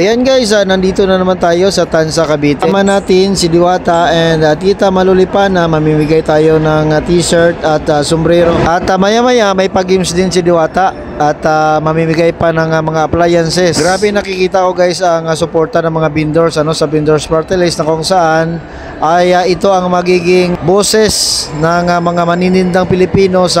Ayan guys, nandito na naman tayo sa Tanza, Cavite. Tama natin si Diwata and Tita Malulipan na mamimigay tayo ng t-shirt at sombrero. At maya-maya may pag-games din si Diwata at mamimigay pa ng mga appliances. Grabe nakikita ko guys ang suporta ng mga vendors sa vendors party list na kung saan ay ito ang magiging boses ng mga maninindang Pilipino sa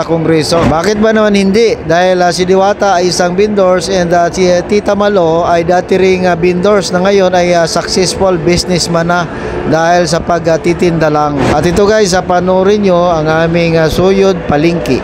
Kongreso. Bakit ba naman hindi? Dahil si Diwata ay isang vendors and si Tita Malo ay dati ring vendors na ngayon ay successful businessman na dahil sa pagtitinda lang. At ito guys, panoorin nyo ang aming suyod palingki.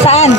Saan?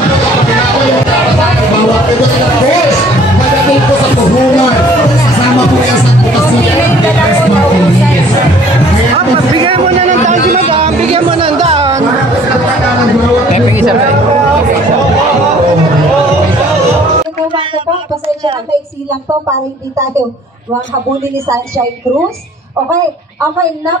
Pasensya na maiksi lang to para hindi tayo habulin ni Sunshine Cruz. Okay, una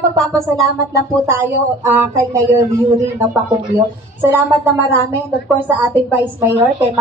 magpapasalamat lang po tayo kay Mayor Yuri Napacubio. Salamat na marami, and of course sa ating Vice Mayor, kay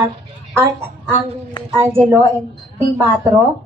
Angelo and B. Matro.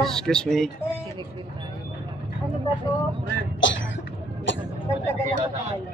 Excuse me. Ano ba to? Nagtagal ako tayo.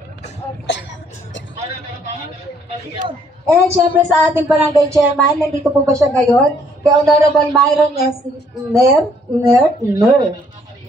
And syempre sa ating barangay chairman, nandito po ba siya ngayon? Kay Honorable Myron S. Ner.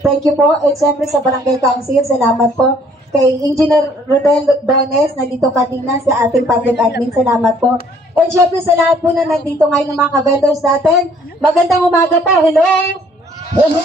Thank you po. And syempre sa barangay council, salamat po. Kay Engineer Rodel Dones, nandito kanina sa ating public admin, salamat po. And syempre sa lahat po na nandito ngayon ng mga ka-vendors natin, magandang umaga po. Hello! Hello!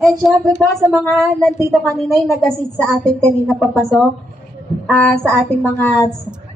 And syempre po sa mga nandito kanina yung nag-assist sa atin kanina papasok, sa ating mga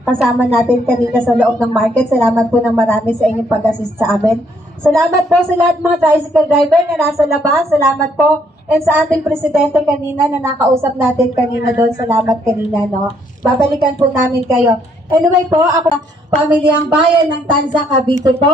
kasama natin kanina sa loob ng market. Salamat po ng marami sa inyong pag-assist sa amin. Salamat po sa lahat mga tricycle driver na nasa labas. Salamat po. And sa ating presidente kanina na nakausap natin kanina doon. Salamat kanina, no? Babalikan po namin kayo. Anyway po, ako pamilyang bayan ng Tanza, Cavite po.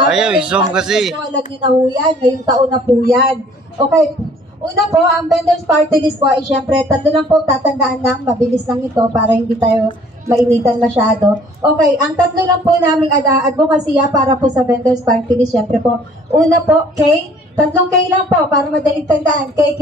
Ayaw, isom kasi. Alam nyo na po yan. Ngayong taon na po yan. Okay. Una po, ang vendors party list po ay syempre, tatlo lang po, tatandaan lang, mabilis lang ito para hindi tayo mainitan masyado. Okay, ang tatlo lang po naming advokasya para po sa vendors party list, syempre po. Una po, K, tatlong K lang po para madaling tandaan. K.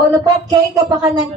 Una po, K, kapakanan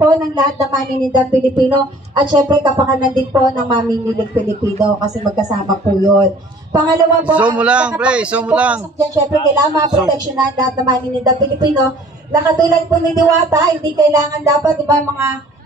po ng lahat ng maninindang Pilipino at syempre kapakanan din po ng mamimiling Pilipino kasi magkasama po yun. Pangalawa po, zoom mo lang, pre, zoom mo lang. Siyempre, kailangan proteksyonan lahat ng maninindang Pilipino. Nakatulad po ni Diwata, hindi kailangan dapat, diba,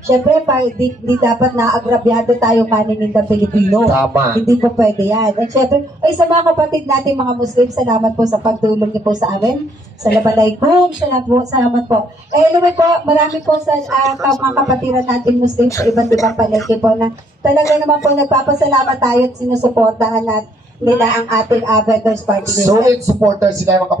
siyempre, hindi dapat na agrabyado tayo maninindang Pilipino. Tama. Hindi po pwede yan. At siyempre, sa mga kapatid natin, mga Muslim, salamat po sa pagtulong niyo po sa amin. Sa Labalay Boom, salamat po. Anyway po, marami po sa mga kapatiran natin Muslim sa iba't ibang palengke po na talaga naman po nagpapasalamat tayo at sinusuportahan nila ang ating vendors party list. Solid supporters sila yung mga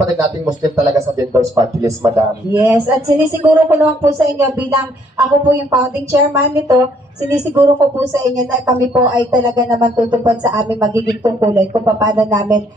kapatid nating Muslim talaga sa vendors party list, madam. Yes, at sinisiguro ko naman po sa inyo bilang ako po yung founding chairman nito, sinisiguro ko po sa inyo na kami po ay talaga naman tutupad sa aming magiging tungkulin kung paano namin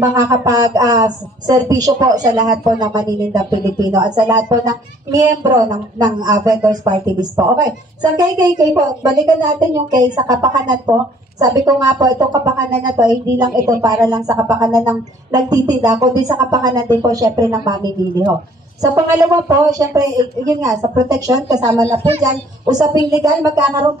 makakapag-serbisyo po sa lahat po ng maninindang Pilipino at sa lahat po ng miyembro ng vendors party list po. Okay, sa KKK po, balikan natin yung K sa kapakanan po. Sabi ko nga po, itong kapakanan na to, hindi lang ito para lang sa kapakanan ng nagtitinda, kundi sa kapakanan din po syempre ng mamimili ho. Sa pangalawa po, syempre, yun nga, sa protection, kasama na po dyan, usaping legal, magkakaroon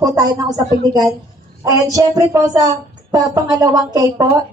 po tayo ng usaping legal. And syempre po sa pangalawang K po,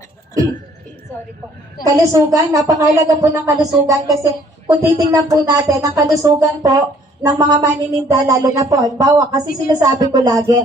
sorry po, kalusugan, napakahalaga po ng kalusugan kasi kung titingnan po natin, ang kalusugan po ng mga manininda, lalo na po, halimbawa, kasi sinasabi ko lagi,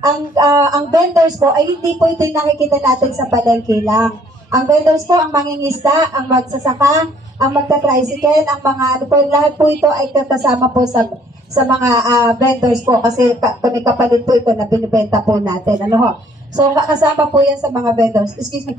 ang vendors po ay hindi po ito yung nakikita natin sa palengke lang. Ang vendors po, ang mangingisda, ang magsasaka, ang magta-tricycle, ang mga ano po, lahat po ito ay kasama po sa mga vendors po kasi kami kapalit po ito na binibenta po natin. Ano ho? So, kasama po yan sa mga vendors. Excuse me.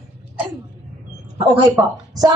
Okay po. So,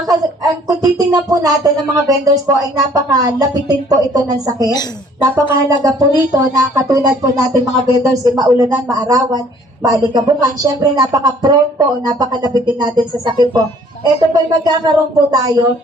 kung titingnan po natin ng mga vendors po ay napakalapitin po ito ng sakit. Napakahalaga po rito na katulad po natin mga vendors ay maulanan, maarawan, maalikabukan. Siyempre, napaka-prone po o napakalapitin natin sa sakit po. Ito po magkakaroon po tayo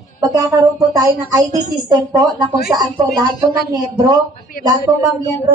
ng ID system po na kung saan po lahat po ng miyembro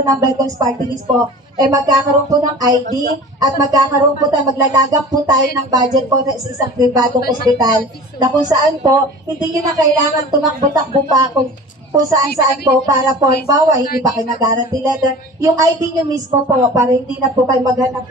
ng vendors party list po magkakaroon po ng ID at magkakaroon po tayo, maglalagap po tayo ng budget po sa isang pribadong ospital na kung saan po, hindi nyo na kailangan tumakbo-takbo pa kung saan-saan po para po, halimbawa, hindi pa kayo nag-guarantee letter. Yung ID nyo mismo po para hindi na po kayo maghanap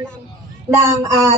ng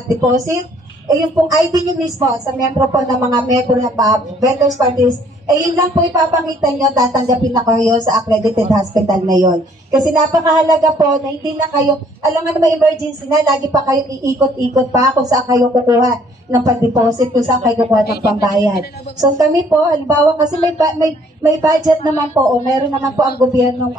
deposit. Yung pong ID nyo mismo sa membro po ng mga membro ng vendors parties, yun lang po ipapakita nyo, tatanggapin na kayo sa accredited hospital na yun. Kasi napakahalaga po na hindi na kayo, alam nga na may emergency na, lagi pa kayo iikot-ikot pa kung saan kayo kukuha ng pan-deposit, kung saan kayo kukuha ng pambayad. So kami po, halimbawa kasi may budget naman po, o meron naman po ang gobyernong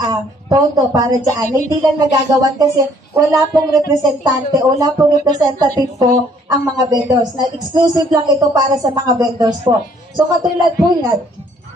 pondo para dyan, na hindi lang nagagawan kasi wala pong representante o wala pong representative po ang mga vendors, na exclusive lang ito para sa mga vendors po. So katulad po yan,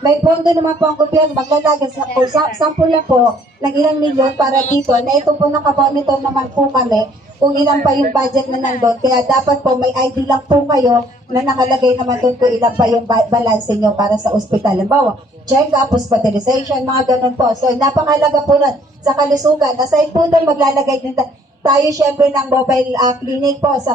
may pondo naman po ang gobyerno, maglalagay sa sample na po ng ilang milyon para dito, na ito po nakabonitor naman po kami kung ilan pa yung budget na nandun. Kaya dapat po may ID lang po kayo na nakalagay naman doon kung ilan pa yung balance nyo para sa ospital. Halimbawa, check-up, hospitalization, mga ganun po. So napakalaga po na sa kalusugan. Aside po doon, maglalagay din tayo syempre ng mobile clinic po sa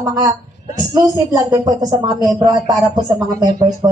mga exclusive lang din po ito sa mga membro at para po sa mga members po,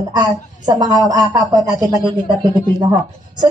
sa mga kapwa natin manininda Pilipino ho. So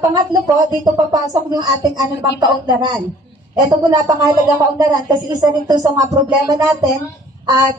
pangatlo po, dito papasok yung ating anumang kaunlaran. Ito po napakahalaga kaunlaran kasi isa rin ito sa mga problema natin at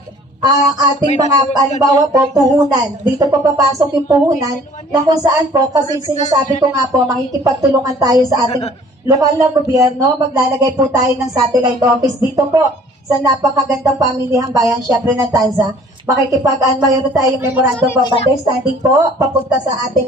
ating mga, halimbawa po, puhunan. Dito po papasok yung puhunan na kung saan po, kasi sinasabi ko nga po, makikipagtulungan tayo sa ating lokal na gobyerno, maglalagay po tayo ng satellite office dito po sa napakagandang pamilihang bayan, syempre ng Tanza. Mayroon tayong memorandum of understanding po, papunta sa ating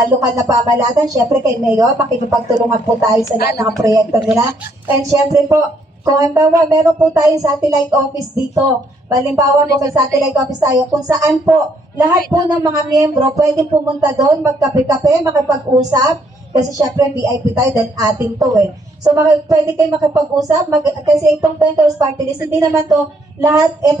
lokal na pamahalaan. Syempre kay Mayor, makikipagtulungan po tayo sa lahat ng proyekto nila. And syempre po, kung halimbawa, meron po tayong satellite office dito. Halimbawa po may satellite office tayo, kung saan po, lahat po ng mga miyembro, pwedeng pumunta doon, magkape-kape, makipag-usap, kasi syempre VIP tayo, then atin to eh. So, pwede kayo makipag-usap, kasi itong vendors party list, hindi naman to lahat, ito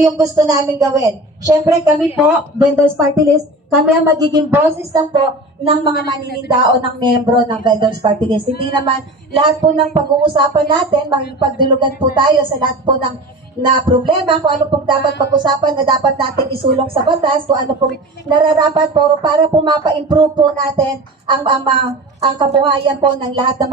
yung gusto namin gawin. Siyempre, kami po, vendors party list, kami ang magiging bosses lang po ng mga manininda o ng membro ng vendors party list. Hindi naman lahat po ng pag-uusapan natin, makipagdulugan po tayo sa lahat po ng na problema, kung ano pong dapat pag-usapan na dapat natin isulong sa batas, kung ano pong nararapat po para po mapa-improve po natin ang kabuhayan po ng lahat ng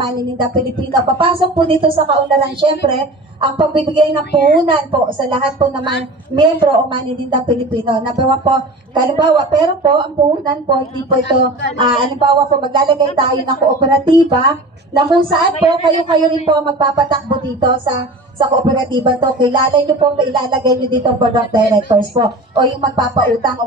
manininda Pilipino. Papasok po dito sa kaunlaran, syempre, ang pagbibigay ng puhunan po sa lahat po naman miyembro o manininda Pilipino. Nabawa po, halimbawa, pero po, ang puhunan po, hindi po ito, halimbawa po, maglalagay tayo ng kooperatiba na kung saan po, kayo rin po magpapatakbo dito sa kooperatiba to. Kilala nyo po, ilalagay nyo dito board of directors po o yung magpapautang o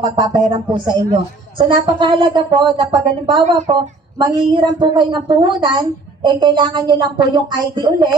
magpapahiram po sa inyo. So napakahalaga po na pag halimbawa po, manghihiram po kayo ng puhunan, kailangan nyo lang po yung ID uli.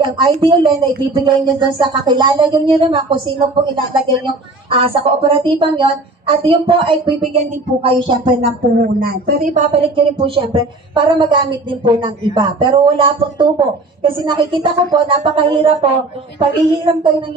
Yung ID uli na ibibigay nyo doon sa kakilala nyo naman kung sino po ilalagay nyo sa kooperatibang yon. At yun po ay bibigyan din po kayo syempre ng puhunan. Pero ibabalik nyo rin po syempre para magamit din po ng iba. Pero wala pong tubo. Kasi nakikita ko po, napakahirap po. Pag hihiram kayo ng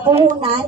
puhunan,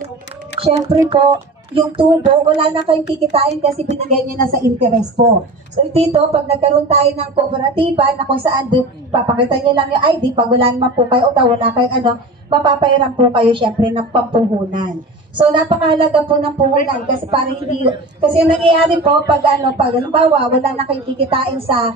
syempre po, yung tubo, wala na kayong kikitain kasi binigay niyo na sa interest po. So dito, pag nagkaroon tayo ng kooperatiba na kung saan papakita niyo lang yung ID, pag wala naman po kayo o wala kayong mapapahiram po kayo syempre ng pampuhunan. So napakahalaga po ng puhunan kasi para hindi, kasi ang nangyayari po pag halimbawa wala na kayong kikitain sa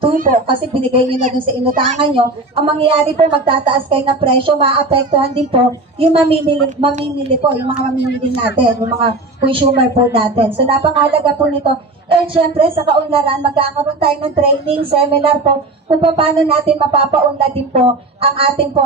tubo kasi binigay nyo na dun sa inutangan nyo, ang mangyayari po magtataas kayo ng presyo, maapektuhan din po yung mamimili po, yung mga mamimili natin, yung mga consumer po natin. So napakahalaga po nito. And syempre sa kaunlaran, magkakaroon tayo ng training, seminar po kung paano natin mapapaunlad din po ang ating po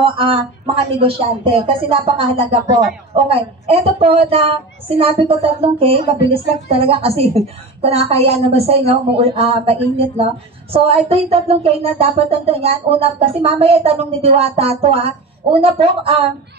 mga negosyante. Kasi napakahalaga po. Okay, eto po na sinabi ko 3K, mabilis lang talaga kasi nakakaya naman sa inyo, mainit, no? So ito yung 3K na dapat tandaan. Una, kasi mamaya tanong ni Diwata to Una po,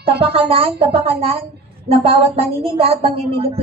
kapakanan ng bawat maninila at mamimiling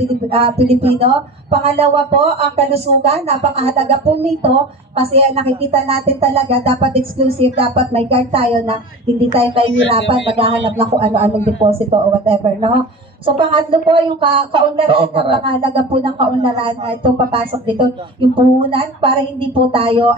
Pilipino. Pangalawa po, ang kalusugan, napakahalaga po nito kasi nakikita natin talaga, dapat exclusive, dapat may card tayo na hindi tayo mahihirapan, maghahanap na kung ano-anong deposito o whatever, no? So pangatlo po, yung kaunlaran, napakahalaga po ng kaunlaran, itong papasok dito, yung puhunan, para hindi po tayo,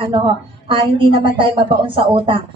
hindi naman tayo mabaon sa utang.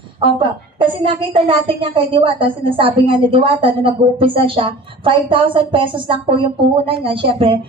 Kasi nakita natin yan kay Diwata, sinasabi nga ni Diwata na nag-uumpisa siya, 5,000 pesos lang po yung puhunan niya. Siyempre,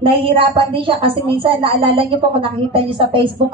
nahihirapan din siya kasi minsan, naalala niyo po kung nakita niyo sa Facebook,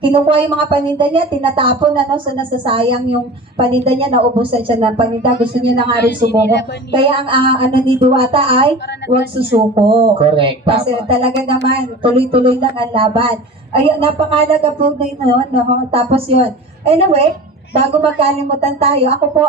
kinukuha yung mga paninda niya, tinatapon, so nasasayang yung paninda niya, naubusan siya ng paninda, gusto niya na nga rin sumuko. Kaya ang ni Diwata ay huwag susuko. Correct. Kasi talaga naman, tuloy-tuloy lang ang laban. Ayun, napakalaga po din yun, Tapos yun. Anyway, bago magkalimutan tayo, ako po,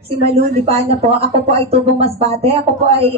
si Malu Lipana po, ako po ay Tubong Masbate, ako po ay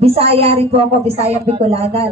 Bisaya rin po ako, Bisaya Bicolana,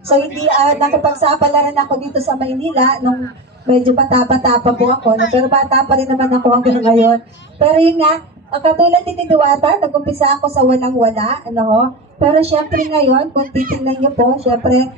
So hindi, nakipagsapalaran ako dito sa Maynila nung medyo bata-bata pa po ako, pero bata pa rin naman ako hanggang ngayon. Pero yun nga, katulad din ni Diwata, nag-umpisa ako sa walang-wala, Pero syempre ngayon, kung titingnan niyo po, syempre,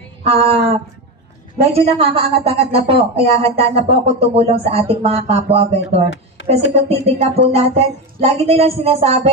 medyo nakakaangat-angat na po. Kaya handa na po ako tumulong sa ating mga kapwa vendor. Kasi kung titignan po natin, lagi nilang sinasabi,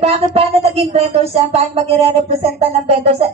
bakit paano naging vendor siya? Paano magre-representa ng vendor siya?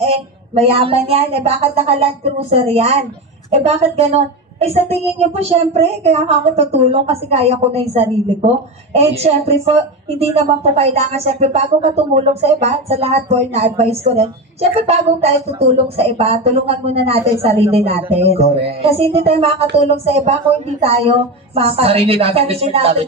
Mayaman yan. Bakit naka-Land Cruiser yan? Bakit ganon? Sa tingin niyo po, syempre, kaya ako tutulong kasi kaya ko na yung sarili ko. Syempre po, hindi naman po kailangan, syempre, bago ka tumulong sa iba, sa lahat po, na-advise ko rin, syempre, bago tayo tutulong sa iba, tulungan muna natin sarili natin. Correct. Kasi hindi tayo makakatulong sa iba kung hindi tayo sarili natin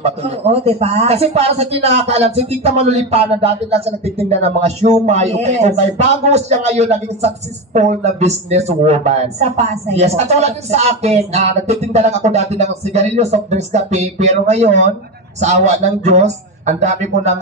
matulong. Oo, diba? Kasi para sa tinakaalam, si Tita Manulipanan dati lang siya nagtitinda ng mga siumay, okay, bago siya ngayon naging successful na businesswoman. Sa Pasay. Yes, at wala din sa akin, nagtitinda lang ako dati ng sigarilyo, soft drinks, kape, pero ngayon, sa awa ng Diyos, ang dami ko ng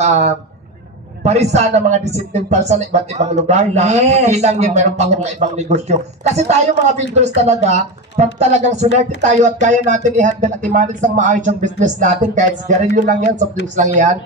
parisan ng mga discipline para sa iba't ibang lugar na hindi lang yun, meron pa akong ibang negosyo. Kasi tayo mga vendors talaga, pag talagang sunerte tayo at kaya natin i-handle at i-manage ng maayos yung business natin, kahit sigarilyo lang yan, soft drinks lang yan,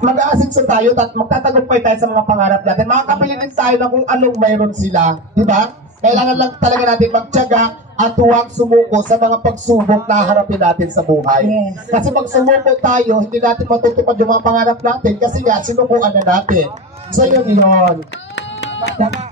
mag-aasinso tayo at magtatagumpay tayo sa mga pangarap natin. Makakapili din tayo na kung anong mayroon sila. Diba? Kailangan lang talaga natin magtiyaga at huwag sumuko sa mga pagsubok na harapin natin sa buhay. Kasi pag sumuko tayo, hindi natin matutupad yung mga pangarap natin kasi nga, sinukuan na natin. So yun yun.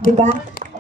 Diba?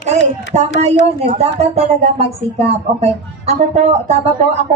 Okay, tama yun. Dapat talaga magsikap. Okay. Ako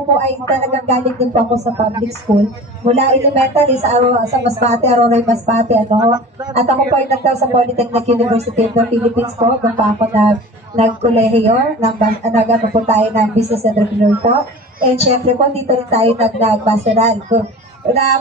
po ay talagang galing din po ako sa public school. Mula elementary sa Masbate, Aroray Masbate, At ako po ay nagtao sa Polytechnic University of the Philippines po. Doon pa ako nag-kolehiyo, nag-ano po tayo ng business entrepreneur po. And syempre po, dito rin tayo nag-masteral.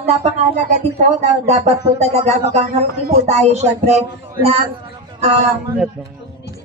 Napakahalaga din po na dapat po talaga magkakaroon din po tayo syempre ng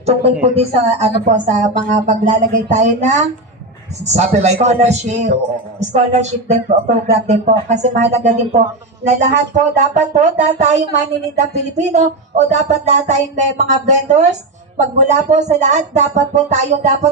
tungkol po din sa sa mga paglalagay tayo ng satellite scholarship din po, program din po. Kasi mahalaga din po na lahat po, dapat po tayong maninindang Pilipino o dapat lahat tayong may mga vendors, magmula po sa lahat, dapat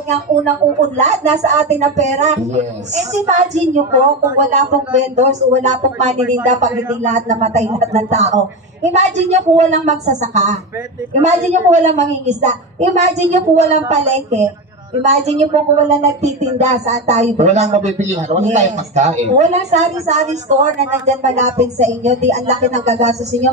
nga unang uunlad, nasa atin ang pera. And imagine nyo po, kung wala pong vendors o wala pong manininda, pag hindi lahat namatay lahat ng tao. Imagine nyo kung walang magsasaka. Imagine nyo kung walang mangingisda. Imagine nyo kung walang palengke. Imagine niyo po kung wala nagtitinda, saan tayo pupunta? Walang mabibilihan, walang tayong pagkain. Walang sari-sari store na nandyan malapit sa inyo. Di ang laki ng gagastos inyo.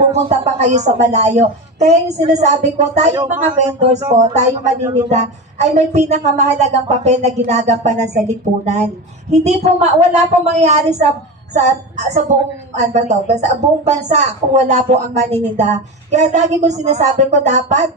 Pupunta pa kayo sa malayo. Kaya yung sinasabi ko, tayong mga vendors po, tayong maninita, ay may pinakamahalagang papel na ginagampanan sa lipunan. Hindi po, wala po mangyayari sa buong sa buong bansa kung wala po ang maninita. Kaya lagi ko sinasabi ko, dapat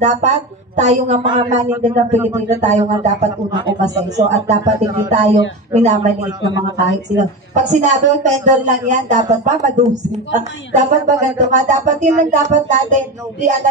tayo nga mga maninda ng Pilipino, tayo nga dapat unang umasenso at dapat hindi tayo minamaliit ng mga kahit sino. Pag sinabi ko, vendor lang yan, dapat pa madusin. Dapat ba ganito nga? Dapat yun ang dapat natin.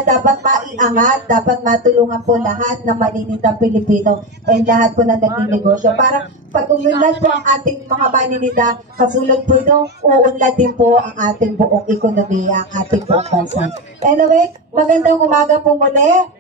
Dapat maiangat, dapat matulungan po lahat ng maninda Pilipino and lahat po na nagninegosyo. Para pag umunlad po ang ating mga maninda, kasulad po ito, uunlad din po ang ating buong ekonomiya, ang ating buong bansa. Anyway, magandang umaga po muli.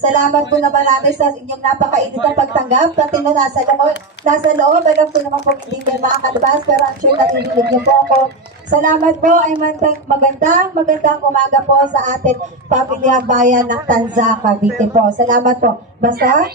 Salamat po na marami sa inyong napakainit na pagtanggap. Pati na nasa loob, alam ko naman po hindi kayo makakalabas, pero I'm sure narinig niyo po ako. Salamat po ay magandang umaga po sa ating pamilyang bayan ng Tanza, Cavite po. Salamat po. Basta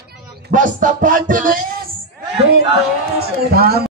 Basta party list! Green Bush.